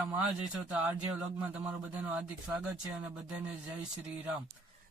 રામ આ જય છો તો આરજે વ્લોગમાં તમારું બધાનું હાર્દિક સ્વાગત છે અને બધાને જય શ્રી રામ।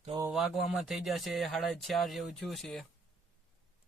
તો વાગવામાં થઈ જશે 4:30 જેવું થયું છે,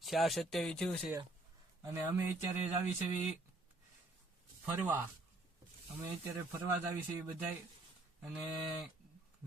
4:27 થયું છે અને અમે અત્યારે જ આવી છે ફરવા। અમે અત્યારે ફરવા જ આવી છે બધા અને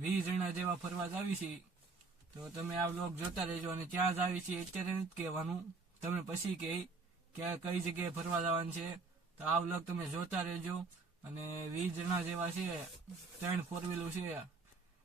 20 જણા જેવા ફરવા જ આવી છે। તો તમે આ વ્લોગ જોતા રહેજો અને ત્યાં જ આવી છે અત્યારે નથી કહેવાનું, તમે પછી કે કઈ જગ્યાએ ફરવા જવાનું છે તો આ વ્લોગ તમે જોતા રહેજો। અને 20 જણા જેવા છે, 3 4 વ્હીલર છે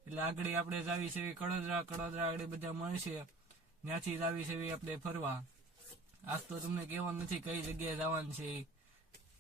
એટલે આગળ આપણે જ આવી છે કડોદરા આગળ બધા મળશે, ત્યાંથી જ આવી છે આપણે ફરવા। આજ તો તમને કહેવાનું નથી કઈ જગ્યાએ જવાનું છે,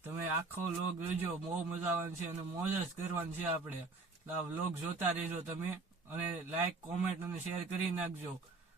તમે આખો વ્લોગ જોજો, બહુ મજા આવવાની છે અને મોજ જ કરવાની છે આપણે। આ વ્લોગ જોતા રહેજો તમે અને લાઈક કોમેન્ટ અને શેર કરી નાખજો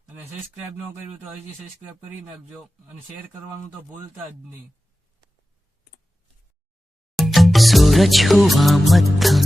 અને સબસ્ક્રાઇબ ન કર્યું તો હજી સબસ્ક્રાઇબ કરી નાખજો અને શેર કરવાનું તો ભૂલતા જ નહીં। सूरज हुआ मत्थम,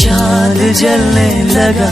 चांद जलने लगा,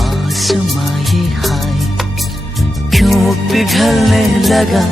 आसमां ये हाय क्यों पिघलने लगा।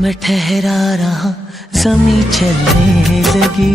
मैं ठहरा रहा, ज़मीं चलने लगी,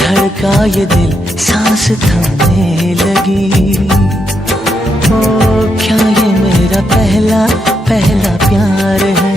धड़का ये दिल, सांस थमने लगी। ओ क्या ये मेरा पहला प्यार है।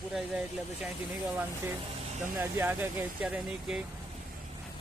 પૂરાઈ જાય એટલે પછી અહીંથી નીકળવાનું છે। તમને હજી આગળ કે અત્યારે નહીં કે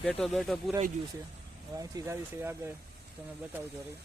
પેટ્રોલ પૂરાઈ ગયું છે, અહીંથી જ આવી છે આગળ તમે બતાવજો રહી।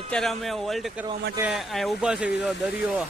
અત્યારે અમે હોલ્ડ કરવા માટે અહીંયા ઊભા છે દરિયો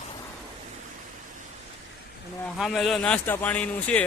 અને સામે જો નાસ્તા પાણીનું છે,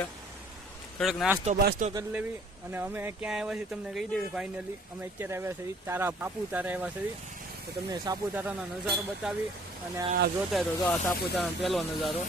થોડોક નાસ્તો બાસ્તો કરી લેવી અને અમે ક્યાં આવ્યા છીએ તમને કહી દેવી ફાઇનલી। અમે અત્યારે આવ્યા છીએ સાપુતારા આવ્યા છીએ, તો તમને સાપુતારાનો નજારો બતાવી અને આ જોતા રહો, આ સાપુતારાનો પહેલો નજારો।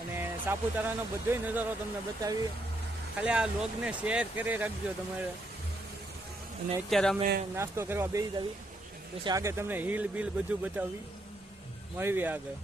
અને સાપુતારાનો બધો નજારો તમને બતાવી, ખાલી આ વ્લોગને શેર કરી રાખજો તમારે। અને અત્યારે અમે નાસ્તો કરવા બેસી જાવી, પછી આગળ તમને હિલ બિલ બધું બતાવી મળવી આગળ।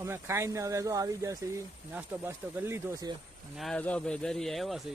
અમે ખાઈને હવે તો આવી જશે, નાસ્તો બાસ્તો કરી લીધો છે અને આ તો ભાઈ દરિયા આવ્યા છે,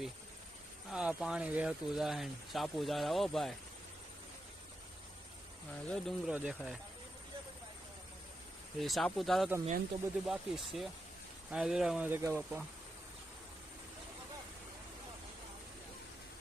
આ પાણી વહેતું જાય સાપુતારા। ઓ ભાઈ જો ડુંગરો દેખાય, એ સાપુતારા તો મેન તો બધું બાકી જ છે। આ જોવા બાપા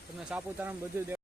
તમે સાપુતારામાં બધું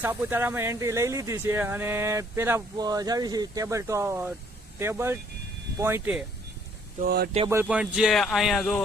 સાપુતારામાં એન્ટ્રી લઈ લીધી છે અને પેલા જાવી છે ટેબલ પોઈન્ટે। તો ટેબલ પોઈન્ટ જે અહીંયા જો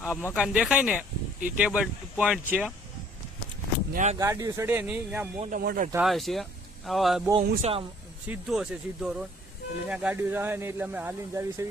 આ મકાન દેખાય ને એ ટેબલ પોઈન્ટ છે, ત્યાં ગાડીઓ ચડે નહીં, ત્યાં મોટા મોટા ઢાળ છે, આવા બહુ ઊંચા સીધો રોડ, એટલે ત્યાં ગાડીઓ જાય નહીં એટલે અમે હાલીને જાવી છે।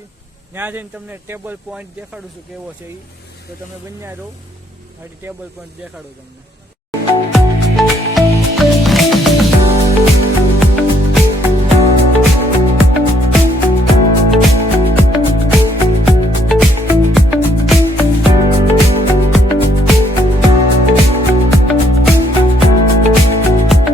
ત્યાં જઈને તમને ટેબલ પોઈન્ટ દેખાડું છું કેવો છે એ, તો તમે બન્યા રહો, ટેબલ પોઈન્ટ દેખાડું તમને।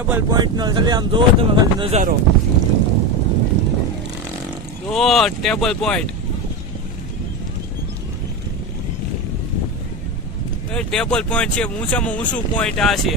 ટેબલ પોઈન્ટ નો ખાલી આમ જોવો તમે ખાલી નજારો જો ટેબલ પોઈન્ટ એ ટેબલ પોઈન્ટ છે ઊંચામાં ઊંચું પોઈન્ટ આ છે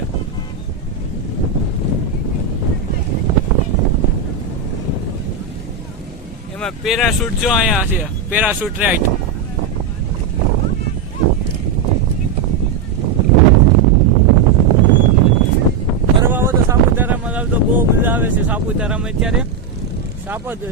એમાં પેરાશૂટ જો અહીંયા છે પેરાશૂટ રાઈટ સાપુતારામાં આવતો બહુ મજા આવે છે સાપુતારામાં અત્યારે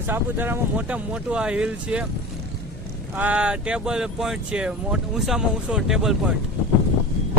સાપુતારામાં મોટામાં મોટું આ હિલ છે આ ટેબલ પોઈન્ટ છે ઊંચામાં ઊંચો ટેબલ પોઈન્ટ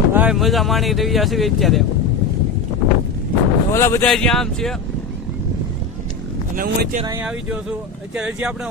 હા મજા માણી રહ્યા છે અત્યારે ઓલા બધા જે આમ છે અને હું અત્યારે અહીંયા આવી ગયો છું અત્યારે હજી આપણે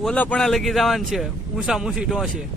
ઓલાપણા લગી જવાનું છે ઊંચા ઊંચી ટો છે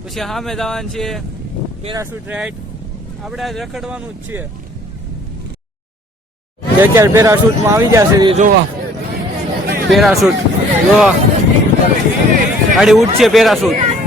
પછી સામે જવાનું છે પેરાશૂટ રાઈડ આપણે આજ રખડવાનું જ છે અત્યારે પેરાશૂટમાં આવી જશે જોવા પેરાશૂટ જોવા ગાડી ઉઠશે પેરાશૂટ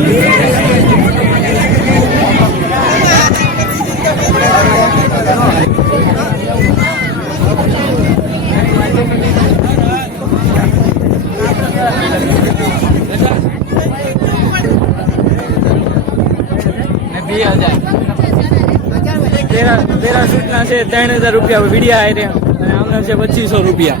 પેરાશૂટ ના છે 3000 રૂપિયા વિડિયા અને આમના છે 2500 રૂપિયા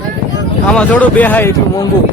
આમાં થોડું બેહાય એટલું મોંઘું